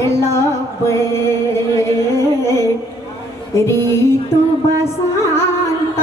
खेलबे ऋतु बसंत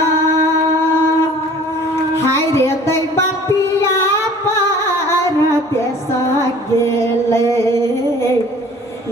हाय रे दैवा पिया पर देश गेले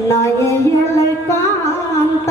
नये एले कांत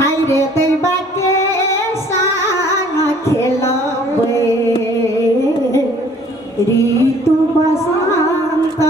हाय रे दैवा के संग खेलबे ऋतु बसंत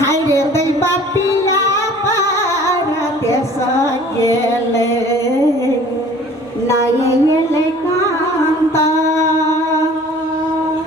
हाय रे दैवा पिया पर देश गेले नये एले कांत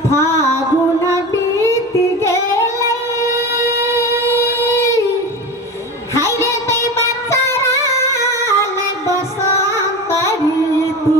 फागुन बीत गेले हाय रे दैवा चराले बसंत ऋतु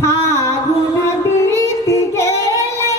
फागुन बीत गेले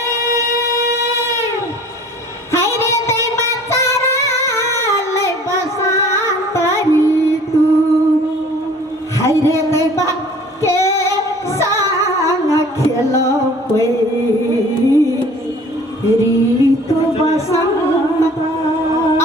हाय रे दैवा चराले बसंत ऋतु हाय रे दैवा के संग खेलबे ऋतु बसंत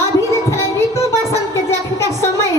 अभी जे ऋतु बसंत के जखन समय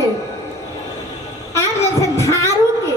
आब जे छै धारू के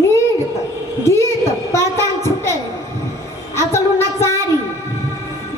नृत्य गीत पहचान छूटे आ चलू नचारी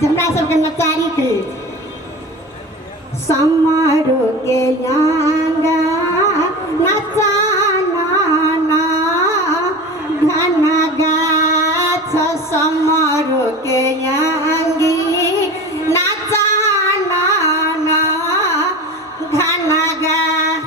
जे हमरा सबके नचारी कहे समारोह के यांगा नचाना घन गाछ समारोह के यांगी नचाना घन गाछ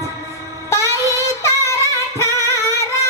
तई तारा ठारा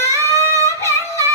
बेला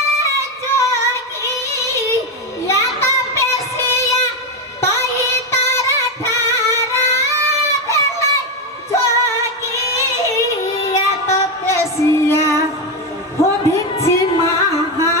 जोगी या तो पेशिया तई तारा ठारा बेला जोगी या तो पेशिया हो भिक्षी महा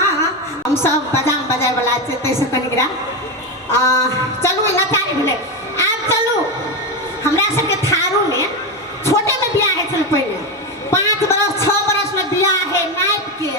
हम सब बजाम बजाय वाला छै तैसे कनिकरा चलू नचारी भेलै आब चलू हमरा सबके थारू में छोटे में बियाह है छल पहले 5 बरस 6 बरस में बियाह है नाप के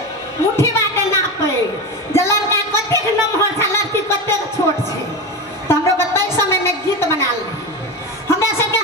मुट्ठी बाटे नापे जे लड़का कतेक नमहर छै लड़की कतेक छोट छै त हमरो के तै समय में गीत बनाल हमरा सबके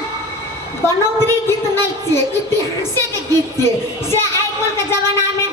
बनौतरी गीत नहीं छै इतिहासिक गीत छै से आइकुल के जमाना में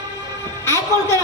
आइकुल के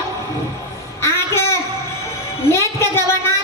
आगे नेट के जमाना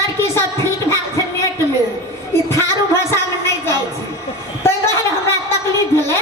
लड़की सब फिट भेल छै नेट में ई थारू भाषा में नहीं जाय छै तै दुआरे हमरा तकलीफ भेलै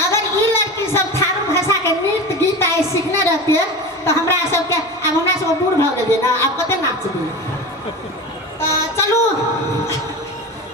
अगर ई लड़की सब थारू भाषा के नृत्य गीत आइ सीखने रहते तो हमरा सबके अब हमरा सब बूढ़ भ गेलियै ना अब कते नाचबै तो चलू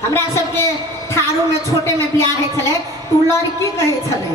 हमरा सबके थारू में छोटे में बियाह है छले तू लड़की कहे छले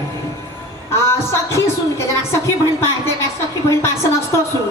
सखी सुन के जना सखी बहन पा है जना सखी बहन पा से नस्तो सुन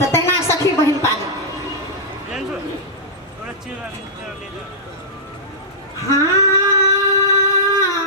तो तेना सखी बहन पा हाँ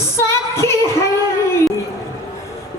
सखी है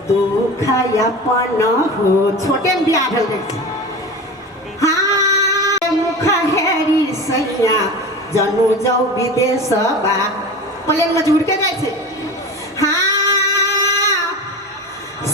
दुख अपन हो छोटे में बियाह भेल छै हाँ मुख हेरी सैया जनु जाऊ विदेश बा प्लेन में जुड़ के जाय छै हाँ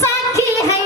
सखी है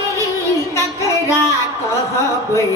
ककरा कहबै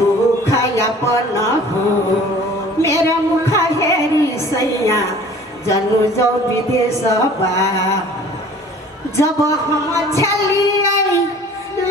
मुख अपन हो मेरा मुख हेरी सैया जनु जाऊ विदेश बा जब हम छलियै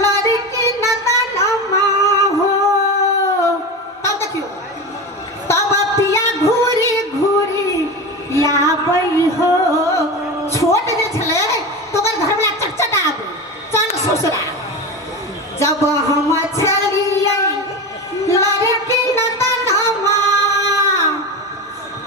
लड़की नदनमा हो तब देखियो तब पिया घूरी घूरी आबै हो छोट जे छले तो ओकर घर वाला चटचट आबै चल ससुरा जब हम छलियै लड़की नदनमा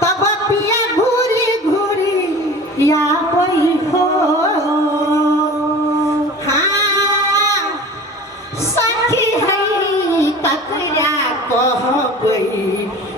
तब पिया घूरी घूरी आबै हो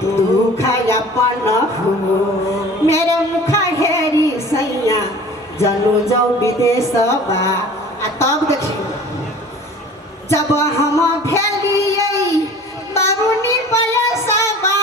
दुख अपन हो मेरे मुख हेरी सैया जनु जाऊ विदेश बा आ तब देखियो जब हम भेलियै तरुणी बयस बा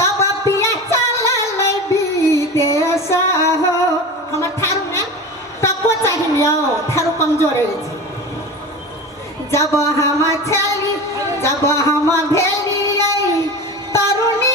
तब पिया चलल विदेश हो हमर थारू में तको चाहिए थारू कमजोर है जब हम छली जब हम भेलियै तरुणी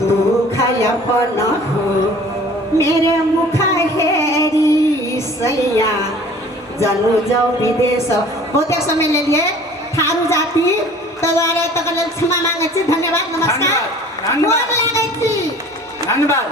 दुख अपन हो मेरे मुख हेरी सैया जनु जाऊ विदेश हो त्यस समय ले लिए थारू जाति तद्वारा तकले क्षमा मागे छि धन्यवाद नमस्कार धन्यवाद। गोर लागै छि धन्यवाद।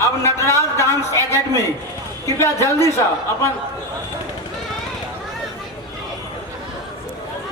अब नटराज डांस एकेडमी कृपया जल्दी से अपन